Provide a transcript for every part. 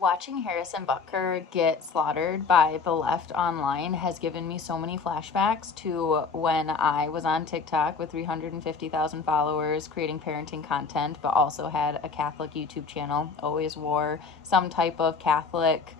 Watching Harrison Butker get slaughtered by the left online has given me so many flashbacks to when I was on TikTok with 350,000 followers creating parenting content, but also had a Catholic YouTube channel. Always wore some type of Catholic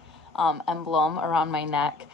emblem around my neck.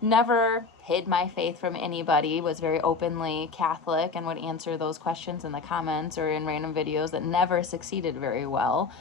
Never hid my faith from anybody, was very openly Catholic, and would answer those questions in the comments or in random videos that never succeeded very well.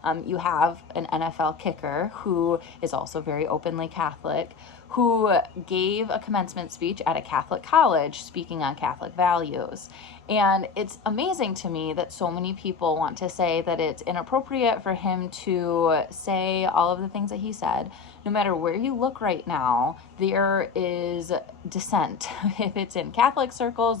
You have an NFL kicker who is also very openly Catholic, who gave a commencement speech at a Catholic college speaking on Catholic values. And it's amazing to me that so many people want to say that it's inappropriate for him to say all of the things that he said. No matter where you look right now, there is dissent. If it's in Catholic circles,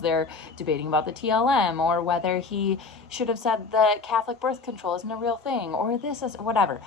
they're debating about the TLM, or whether he should have said that Catholic birth control isn't a real thing, or this is whatever.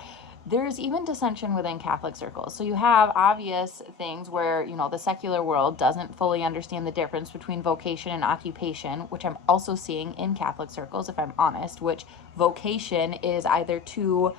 There's even dissension within Catholic circles. So you have obvious things where, the secular world doesn't fully understand the difference between vocation and occupation, which I'm also seeing in Catholic circles, if I'm honest, which vocation is either to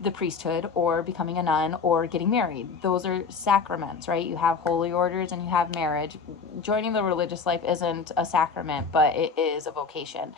the priesthood or becoming a nun or getting married. Those are sacraments, right? You have holy orders and you have marriage. Joining the religious life isn't a sacrament, but it is a vocation.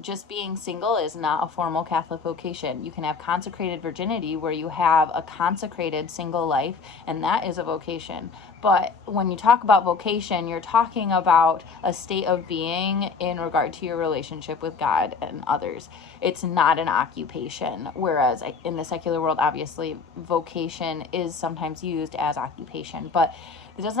Just being single is not a formal Catholic vocation. You can have consecrated virginity where you have a consecrated single life, and that is a vocation. But when you talk about vocation, you're talking about a state of being in regard to your relationship with God and others. It's not an occupation. Whereas in the secular world, obviously, vocation is sometimes used as occupation, but it doesn't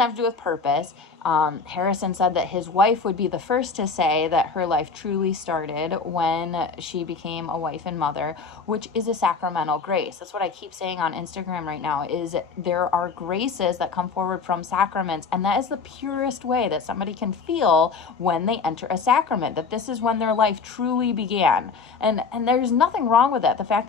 have to do with purpose. Harrison said that his wife would be the first to say that her life truly started when she became a wife and mother, which is a sacramental grace. That's what I keep saying on Instagram right now, is there are graces that come forward from sacraments, and that is the purest way that somebody can feel when they enter a sacrament, that this is when their life truly began. And there's nothing wrong with that. The fact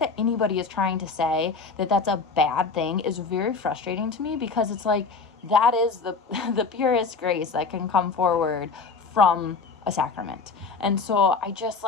that anybody is trying to say that that's a bad thing is very frustrating to me, because it's like, that is the purest grace that can come forward from a sacrament. And so I just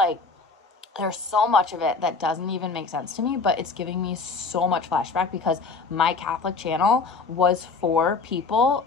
there's so much of it that doesn't even make sense to me, but it's giving me so much flashback, because my Catholic channel was for people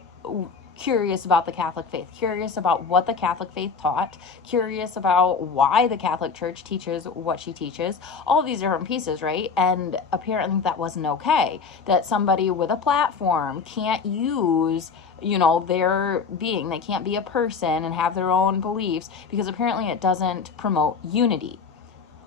curious about the Catholic faith, curious about what the Catholic faith taught, curious about why the Catholic Church teaches what she teaches, all of these different pieces, right? And apparently that wasn't okay, that somebody with a platform can't use their being, they can't be a person and have their own beliefs, because apparently it doesn't promote unity,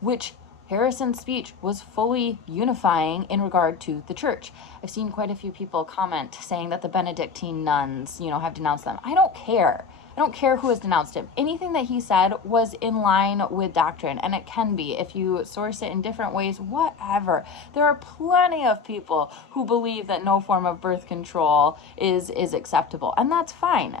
which Harrison's speech was fully unifying in regard to the church. I've seen quite a few people comment saying that the Benedictine nuns, have denounced them. I don't care. I don't care who has denounced him. Anything that he said was in line with doctrine, and it can be if you source it in different ways, whatever. There are plenty of people who believe that no form of birth control is acceptable, and that's fine.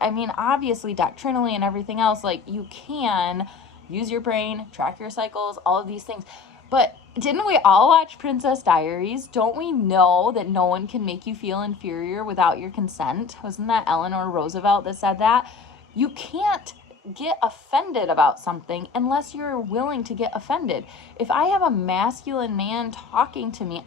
I mean, obviously, doctrinally and everything else, you can use your brain, track your cycles, all of these things. But didn't we all watch Princess Diaries? Don't we know that no one can make you feel inferior without your consent? Wasn't that Eleanor Roosevelt that said that? You can't get offended about something unless you're willing to get offended. If I have a masculine man talking to me,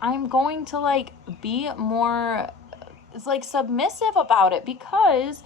I'm going to be more submissive about it, because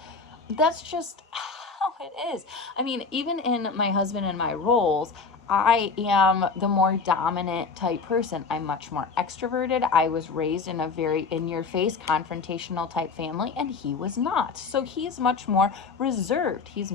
that's just how it is. I mean, even in my husband and my roles, I am the more dominant type person. I'm much more extroverted. I was raised in a very in-your-face, confrontational type family, and he was not. So he's much more reserved. He's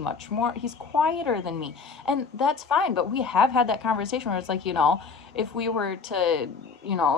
quieter than me. And that's fine, but we have had that conversation where it's if we were to,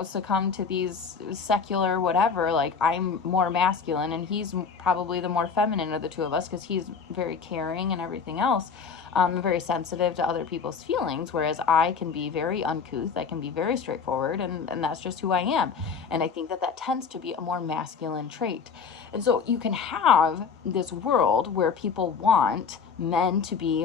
succumb to these secular whatever, I'm more masculine and he's probably the more feminine of the two of us, because he's very caring and everything else. Very sensitive to other people's feelings, whereas I can be very uncouth, I can be very straightforward, and that's just who I am. And I think that tends to be a more masculine trait. And so you can have this world where people want men to be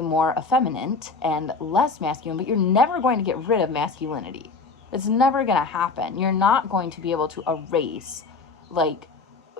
more effeminate and less masculine, but you're never going to get rid of masculinity. It's never going to happen. You're not going to be able to erase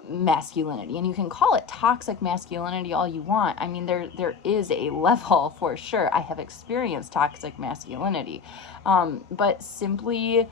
masculinity, and you can call it toxic masculinity all you want. I mean, there is a level for sure. I have experienced toxic masculinity, but simply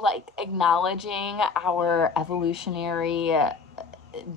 like acknowledging our evolutionary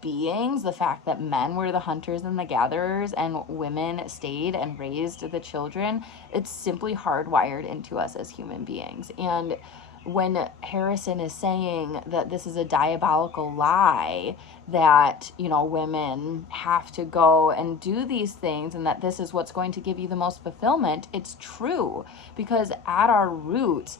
beings, the fact that men were the hunters and the gatherers and women stayed and raised the children, it's simply hardwired into us as human beings. And when Harrison is saying that this is a diabolical lie, that, you know, women have to go and do these things and that this is what's going to give you the most fulfillment, it's true. Because at our roots,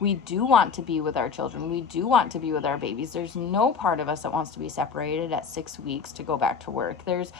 we do want to be with our children. We do want to be with our babies. There's no part of us that wants to be separated at 6 weeks to go back to work. There's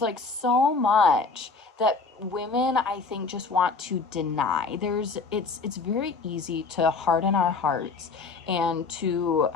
like so much that women, I think, just want to deny. It's very easy to harden our hearts and to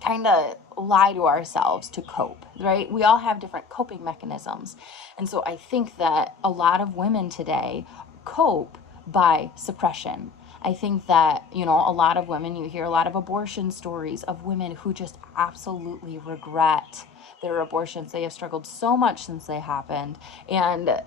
kind of lie to ourselves to cope, right? We all have different coping mechanisms. And so I think that a lot of women today cope by suppression. I think that, you know, a lot of women, you hear a lot of abortion stories of women who just absolutely regret their abortions. They have struggled so much since they happened. And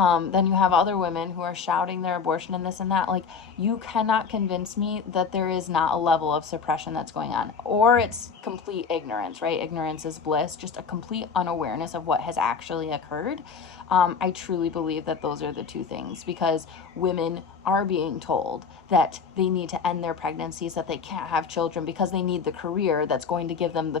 then you have other women who are shouting their abortion and this and that. Like, you cannot convince me that there is not a level of suppression that's going on, or it's complete ignorance, right? Ignorance is bliss, just a complete unawareness of what has actually occurred. I truly believe that those are the two things, because women are being told that they need to end their pregnancies, that they can't have children because they need the career that's going to give them the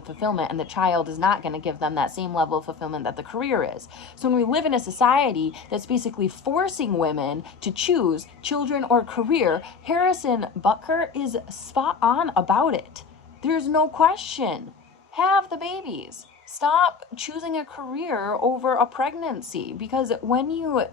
fulfillment, and the child is not going to give them that same level of fulfillment that the career is. So when we live in a society that's basically forcing women to choose children or career, Harrison Butker is spot on about it. There's no question. Have the babies. Stop choosing a career over a pregnancy, because when you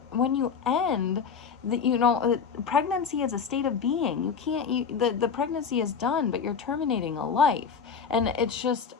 end the, you know, pregnancy is a state of being. You can't, the pregnancy is done, but you're terminating a life. And it's just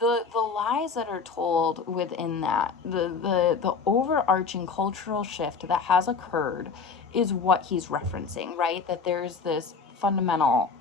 the lies that are told within that, the overarching cultural shift that has occurred is what he's referencing, right? That there's this fundamental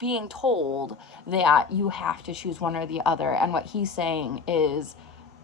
being told that you have to choose one or the other. And what he's saying is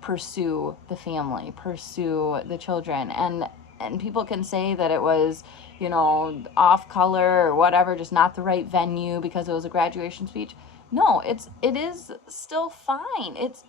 pursue the family, pursue the children. And people can say that it was, you know, off color or whatever, just not the right venue because it was a graduation speech. No, it is still fine. It's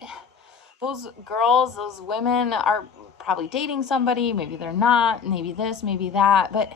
those girls, those women are probably dating somebody, maybe they're not, maybe this, maybe that, but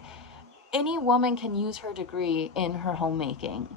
any woman can use her degree in her homemaking.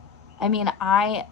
I mean, I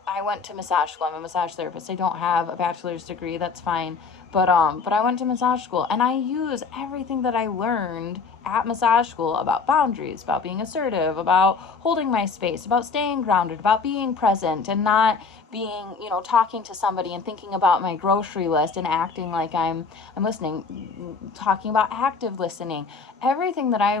went to massage school. I'm a massage therapist. I don't have a bachelor's degree. That's fine. But I went to massage school, and I use everything that I learned at massage school about boundaries, about being assertive, about holding my space, about staying grounded, about being present and not being, you know, talking to somebody and thinking about my grocery list and acting like I'm listening, talking about active listening. Everything that I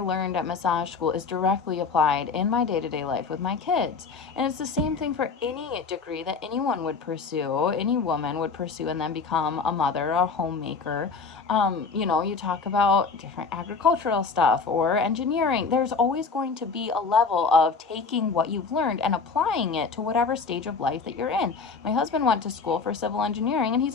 learned at massage school is directly applied in my day-to-day life with my kids. And it's the same thing for any degree that anyone would pursue, any woman would pursue and then become a mother, a homemaker. You know, you talk about different agricultural stuff or engineering. There's always going to be a level of taking what you've learned and applying it to whatever stage of life that you're in. My husband went to school for civil engineering, and he's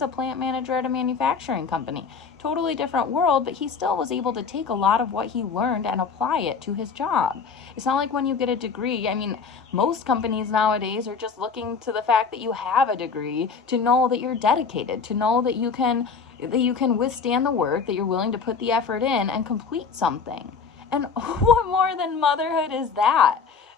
a plant manager at a manufacturing company. Totally different world, but he still was able to take a lot of what he learned and apply it to his job. It's not like when you get a degree. I mean, most companies nowadays are just looking to the fact that you have a degree to know that you're dedicated, to know that you can withstand the work, that you're willing to put the effort in and complete something. And what more than motherhood is that?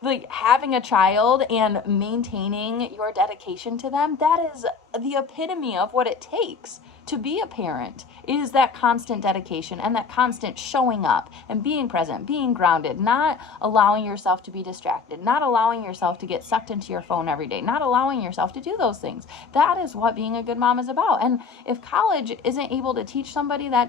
Like, having a child and maintaining your dedication to them, that is the epitome of what it takes to be a parent, is that constant dedication and that constant showing up and being present, being grounded, not allowing yourself to be distracted, not allowing yourself to get sucked into your phone every day, not allowing yourself to do those things. That is what being a good mom is about. And if college isn't able to teach somebody that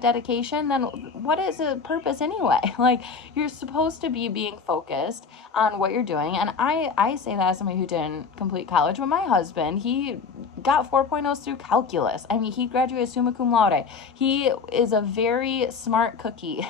dedication, then what is the purpose anyway? Like, you're supposed to be being focused on what you're doing. And I say that as somebody who didn't complete college, but my husband, he got 4.0s through calculus. I mean, he graduated summa cum laude. He is a very smart cookie,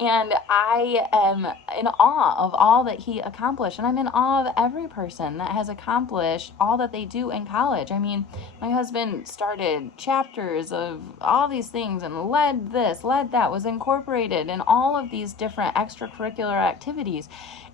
and I am in awe of all that he accomplished, and I'm in awe of every person that has accomplished all that they do in college. I mean, my husband started chapters of all these things and led this, led that, was incorporated in all of these different extracurricular activities,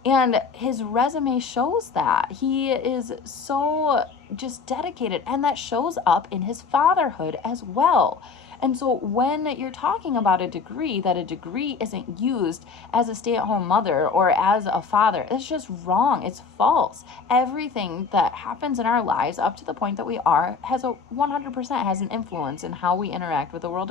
And his resume shows that. He is so just dedicated, and that shows up in his fatherhood as well. And so when you're talking about a degree, that a degree isn't used as a stay-at-home mother or as a father, it's just wrong. It's false. Everything that happens in our lives up to the point that we are has a 100% has an influence in how we interact with the world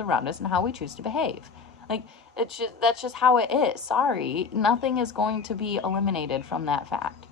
around us and how we choose to behave. Like, that's just how it is. Sorry, nothing is going to be eliminated from that fact.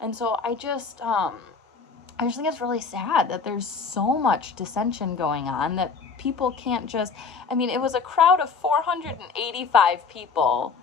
And so I just think it's really sad that there's so much dissension going on that people can't just, I mean, it was a crowd of 485 people,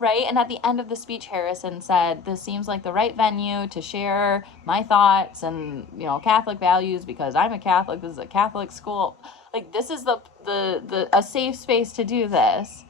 right? And at the end of the speech, Harrison said, "This seems like the right venue to share my thoughts and, Catholic values, because I'm a Catholic. This is a Catholic school. Like, this is the a safe space to do this."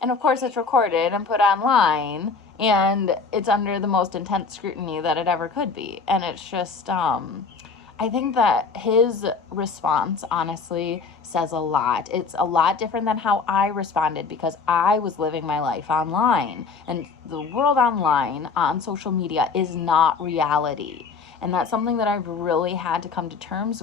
And of course it's recorded and put online, and it's under the most intense scrutiny that it ever could be. And it's just, I think that his response honestly says a lot. It's a lot different than how I responded, because I was living my life online, and the world online on social media is not reality. And that's something that I've really had to come to terms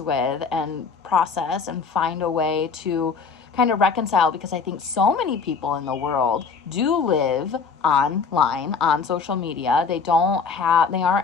with and process and find a way to kind of reconcile, because I think so many people in the world do live online on social media. They aren't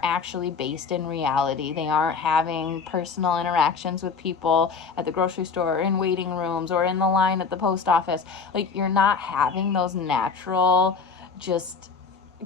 actually based in reality. They aren't having personal interactions with people at the grocery store or in waiting rooms or in the line at the post office. Like, you're not having those natural, just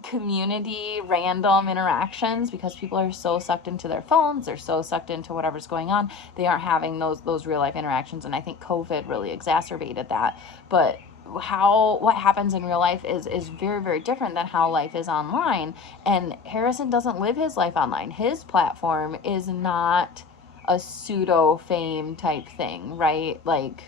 community random interactions, because people are so sucked into their phones, they're so sucked into whatever's going on, they aren't having those real life interactions. And I think COVID really exacerbated that. But what happens in real life is very, very different than how life is online. And Harrison doesn't live his life online. His platform is not a pseudo fame type thing, right? Like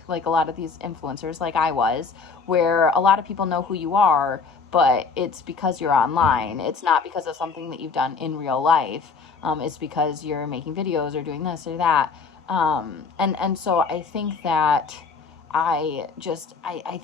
a lot of these influencers, like I was, where a lot of people know who you are, but it's because you're online. It's not because of something that you've done in real life. It's because you're making videos or doing this or that. And so I think that I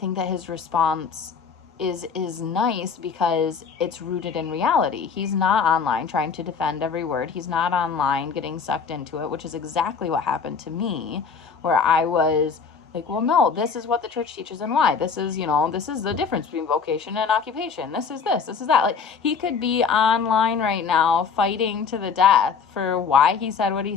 think that his response is nice, because it's rooted in reality. He's not online trying to defend every word. He's not online getting sucked into it, which is exactly what happened to me, where I was like, well, no, this is what the church teaches and why. This is the difference between vocation and occupation. This is that. Like, he could be online right now fighting to the death for why he said what he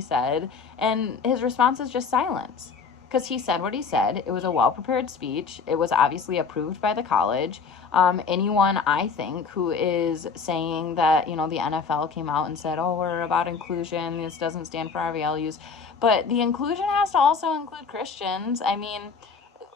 said, and his response is just silence. Because he said what he said. It was a well-prepared speech. It was obviously approved by the college. Anyone, I think, who is saying that, the NFL came out and said, oh, we're about inclusion, this doesn't stand for our values. But the inclusion has to also include Christians. I mean,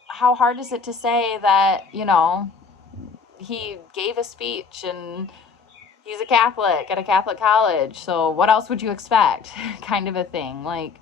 how hard is it to say that, he gave a speech and he's a Catholic at a Catholic college, so what else would you expect? Kind of a thing. Like,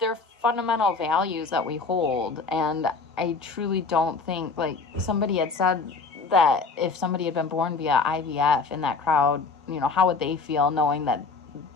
they're fundamental values that we hold. And I truly don't think, like, somebody had said that if somebody had been born via IVF in that crowd, how would they feel knowing that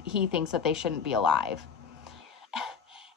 he thinks that they shouldn't be alive?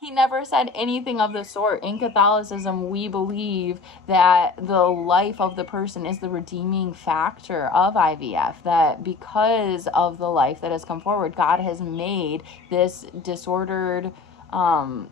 He never said anything of the sort. In Catholicism, we believe that the life of the person is the redeeming factor of IVF, that because of the life that has come forward, God has made this disordered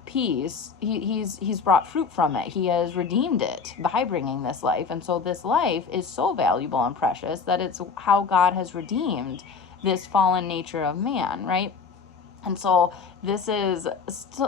piece. He's brought fruit from it. He has redeemed it by bringing this life. And so this life is so valuable and precious that it's how God has redeemed this fallen nature of man, right? And so this is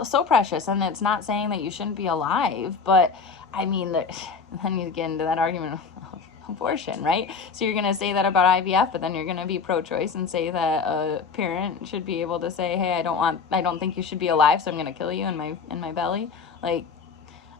so precious, and it's not saying that you shouldn't be alive, but I mean, then you get into that argument of abortion, right? So you're going to say that about IVF, but then you're going to be pro-choice and say that a parent should be able to say, hey, I don't think you should be alive, so I'm going to kill you in my belly. Like,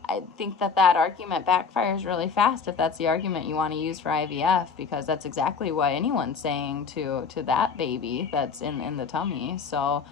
I think that argument backfires really fast if that's the argument you want to use for IVF, because that's exactly what anyone's saying to that baby that's in the tummy. So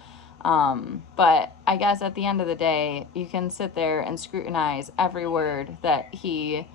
but I guess at the end of the day, you can sit there and scrutinize every word that he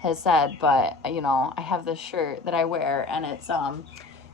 has said. But, I have this shirt that I wear, and it's,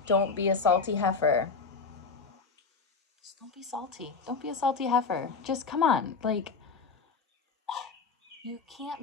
don't be a salty heifer. Just don't be salty. Don't be a salty heifer. Just come on. Like, you can't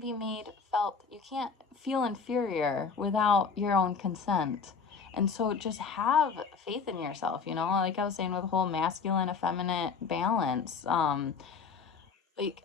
feel inferior without your own consent. And so just have faith in yourself, like I was saying with the whole masculine, effeminate balance. Like,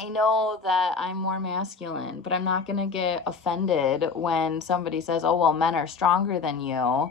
I know that I'm more masculine, but I'm not going to get offended when somebody says, oh, well, men are stronger than you,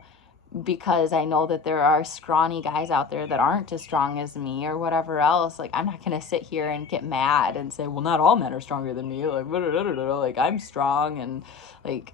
because I know that there are scrawny guys out there that aren't as strong as me or whatever else. Like, I'm not going to sit here and get mad and say, well, not all men are stronger than me. Like, blah, blah, blah, blah, like I'm strong. And like,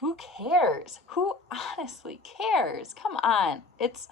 who cares? Who honestly cares? Come on. It's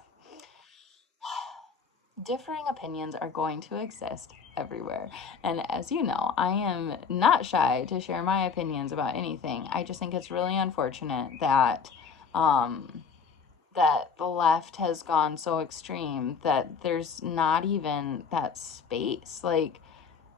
differing opinions are going to exist everywhere. And as you know, I am not shy to share my opinions about anything. I just think it's really unfortunate that that the left has gone so extreme that there's not even that space, like,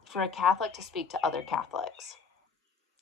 for a Catholic to speak to other Catholics.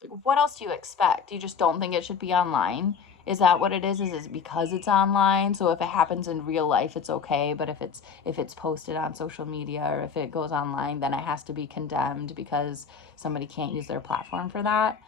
Like, what else do you expect? You just don't think it should be online? Is that what it is? Is it because it's online? So if it happens in real life, it's okay, but if it's posted on social media or if it goes online, then it has to be condemned because somebody can't use their platform for that?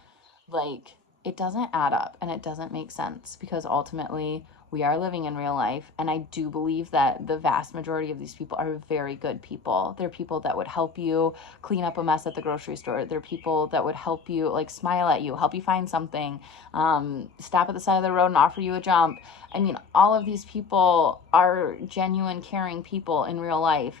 Like, it doesn't add up and it doesn't make sense, because ultimately we are living in real life, and I do believe that the vast majority of these people are very good people. They're people that would help you clean up a mess at the grocery store. They're people that would help you, like, smile at you, help you find something, stop at the side of the road and offer you a jump. I mean, all of these people are genuine, caring people in real life,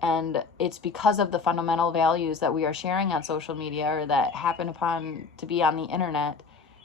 and it's because of the fundamental values that we are sharing on social media or that happen upon to be on the internet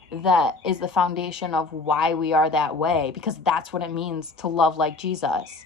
that is the foundation of why we are that way, because that's what it means to love like Jesus.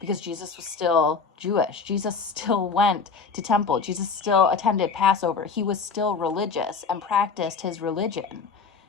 Because Jesus was still Jewish. Jesus still went to temple. Jesus still attended Passover. He was still religious and practiced his religion.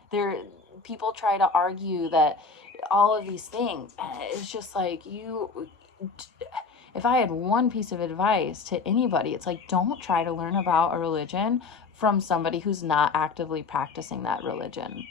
There, people try to argue that all of these things. It's just like, if I had one piece of advice to anybody, it's like, don't try to learn about a religion from somebody who's not actively practicing that religion.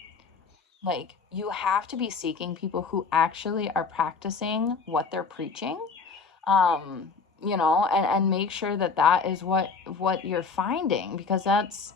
Like, you have to be seeking people who actually are practicing what they're preaching. Um, and make sure that that is what you're finding, because that's,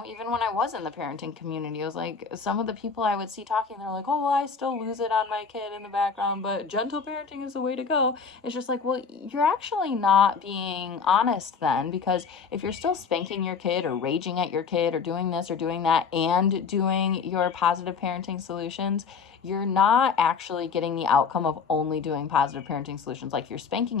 even when I was in the parenting community, it was like some of the people I would see talking, they're like, oh, well, I still lose it on my kid in the background, but gentle parenting is the way to go. It's just like, well, you're actually not being honest then, because if you're still spanking your kid or raging at your kid or doing this or doing that and doing your positive parenting solutions, you're not actually getting the outcome of only doing positive parenting solutions. Like, your spanking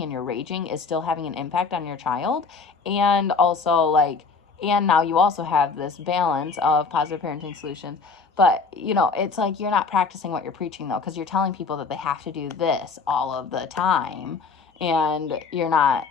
and your raging is still having an impact on your child. And also, like, and now you also have this balance of positive parenting solutions. But, it's like you're not practicing what you're preaching, though, because you're telling people that they have to do this all of the time. And you're not,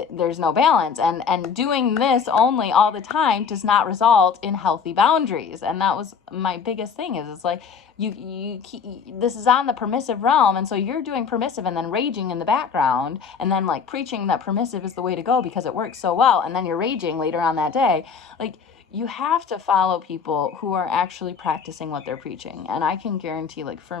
there's no balance. And doing this only all the time does not result in healthy boundaries. And that was my biggest thing, is it's like, this is on the permissive realm, and so you're doing permissive and then raging in the background, and then, like, preaching that permissive is the way to go because it works so well, and then you're raging later on that day. Like, you have to follow people who are actually practicing what they're preaching. And I can guarantee, like, for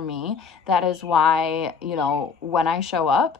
me, that is why, when I show up,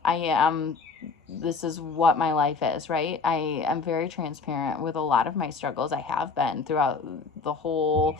this is what my life is, right? I am very transparent with a lot of my struggles. I have been throughout the whole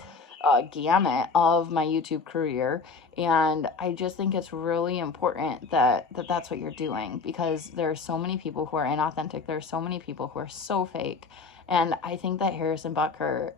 gamut of my YouTube career. And I just think it's really important that's what you're doing, because there are so many people who are inauthentic. There are so many people who are so fake. And I think that Harrison Butker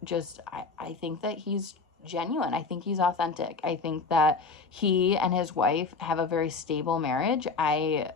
I think that he's genuine. I think he's authentic. I think that he and his wife have a very stable marriage. I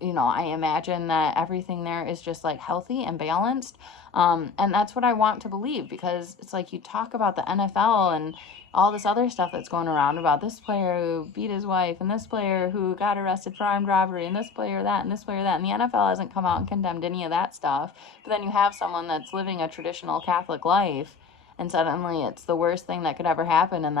imagine that everything there is just, like, healthy and balanced. And that's what I want to believe, because it's like, you talk about the NFL and all this other stuff that's going around about this player who beat his wife and this player who got arrested for armed robbery and this player that and this player that. And the NFL hasn't come out and condemned any of that stuff. But then you have someone that's living a traditional Catholic life, and suddenly it's the worst thing that could ever happen, and the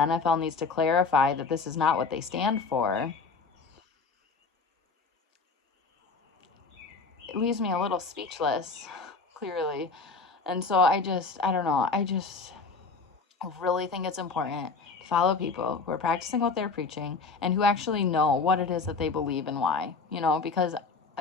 NFL needs to clarify that this is not what they stand for. It leaves me a little speechless, clearly. And so I don't know. I really think it's important to follow people who are practicing what they're preaching and who actually know what it is that they believe and why, because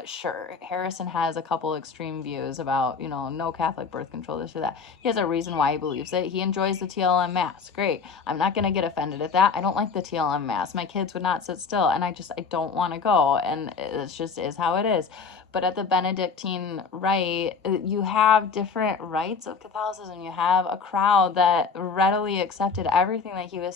Sure, Harrison has a couple extreme views about, no Catholic birth control, this or that. He has a reason why he believes it. He enjoys the TLM Mass. Great. I'm not going to get offended at that. I don't like the TLM Mass. My kids would not sit still, and I don't want to go, and it just is how it is. But at the Benedictine rite, you have different rites of Catholicism. You have a crowd that readily accepted everything that he was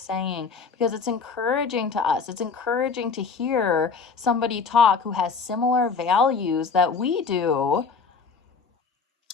saying because it's encouraging to us. It's encouraging to hear somebody talk who has similar values that we do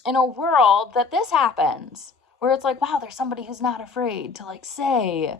in a world that this happens, where it's like, wow, there's somebody who's not afraid to like say,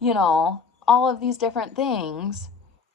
all of these different things.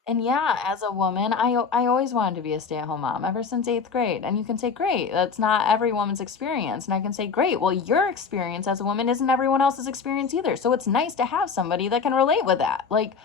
And yeah, as a woman, I always wanted to be a stay-at-home mom ever since 8th grade. And you can say, great, that's not every woman's experience. And I can say, great, well, your experience as a woman isn't everyone else's experience either. So it's nice to have somebody that can relate with that. Like,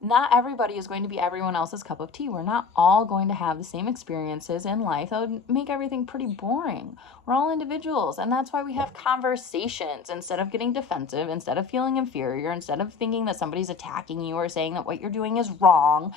not everybody is going to be everyone else's cup of tea. We're not all going to have the same experiences in life. That would make everything pretty boring. We're all individuals, and that's why we have conversations instead of getting defensive, instead of feeling inferior, instead of thinking that somebody's attacking you or saying that what you're doing is wrong.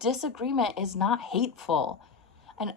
Disagreement is not hateful. And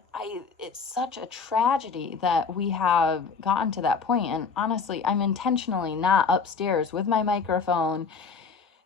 it's such a tragedy that we have gotten to that point. And honestly, I'm intentionally not upstairs with my microphone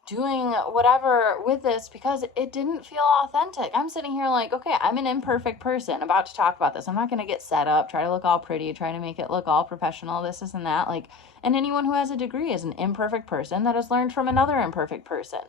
doing whatever with this because it didn't feel authentic. I'm sitting here like, okay, I'm an imperfect person about to talk about this. I'm not going to get set up, try to look all pretty, try to make it look all professional, this and that. Like, and anyone who has a degree is an imperfect person that has learned from another imperfect person.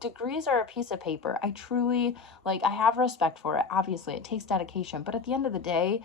Degrees are a piece of paper. I truly, I have respect for it. Obviously, it takes dedication. But at the end of the day,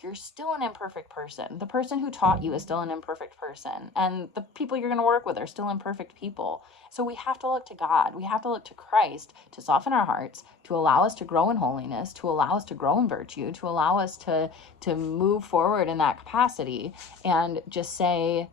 you're still an imperfect person. The person who taught you is still an imperfect person. And the people you're going to work with are still imperfect people. So we have to look to God. We have to look to Christ to soften our hearts, to allow us to grow in holiness, to allow us to grow in virtue, to allow us to move forward in that capacity and just say,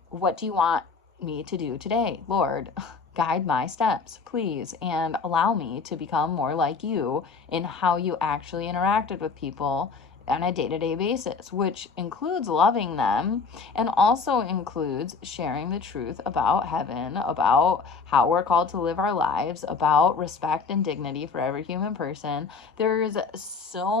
what do you want me to do today, Lord? Guide my steps, please, and allow me to become more like you in how you actually interacted with people on a day-to-day basis, which includes loving them and also includes sharing the truth about heaven, about how we're called to live our lives, about respect and dignity for every human person. There's so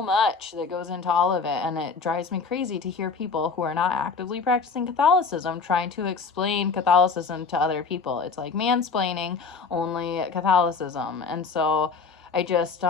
much that goes into all of it, and it drives me crazy to hear people who are not actively practicing Catholicism trying to explain Catholicism to other people. It's like mansplaining only Catholicism. And so I just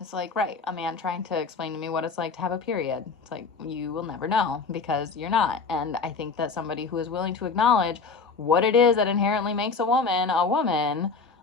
it's like, right, a man trying to explain to me what it's like to have a period. It's like, you will never know because you're not. And I think that somebody who is willing to acknowledge what it is that inherently makes a woman,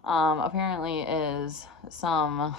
apparently is some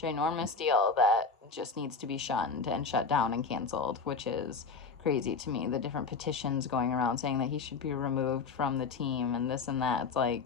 ginormous deal that just needs to be shunned and shut down and canceled, which is crazy to me. The different petitions going around saying that he should be removed from the team and this and that. It's like,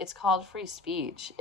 it's called free speech.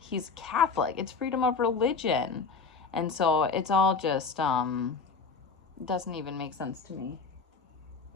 He's Catholic. It's freedom of religion. And so it's all just doesn't even make sense to me.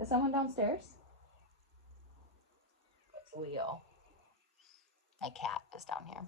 Is someone downstairs? It's Leo. My cat is down here.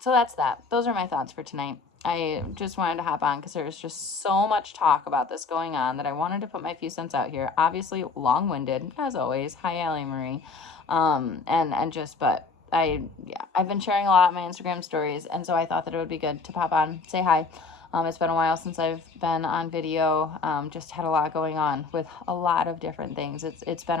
So that's that. Those are my thoughts for tonight. I just wanted to hop on because there's just so much talk about this going on that I wanted to put my few cents out here. Obviously, long-winded as always. Hi, Allie Marie. But I've been sharing a lot on my Instagram stories, and so I thought that it would be good to pop on, say hi. It's been a while since I've been on video. Just had a lot going on with a lot of different things. It's been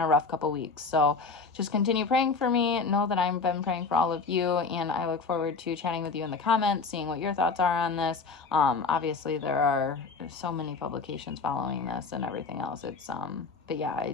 a rough couple weeks. So just continue praying for me. Know that I've been praying for all of you, and I look forward to chatting with you in the comments, seeing what your thoughts are on this. Obviously there are so many publications following this and everything else. But yeah,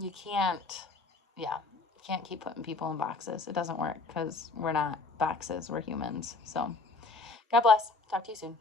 you can't keep putting people in boxes. It doesn't work because we're not boxes. We're humans. So God bless. Talk to you soon.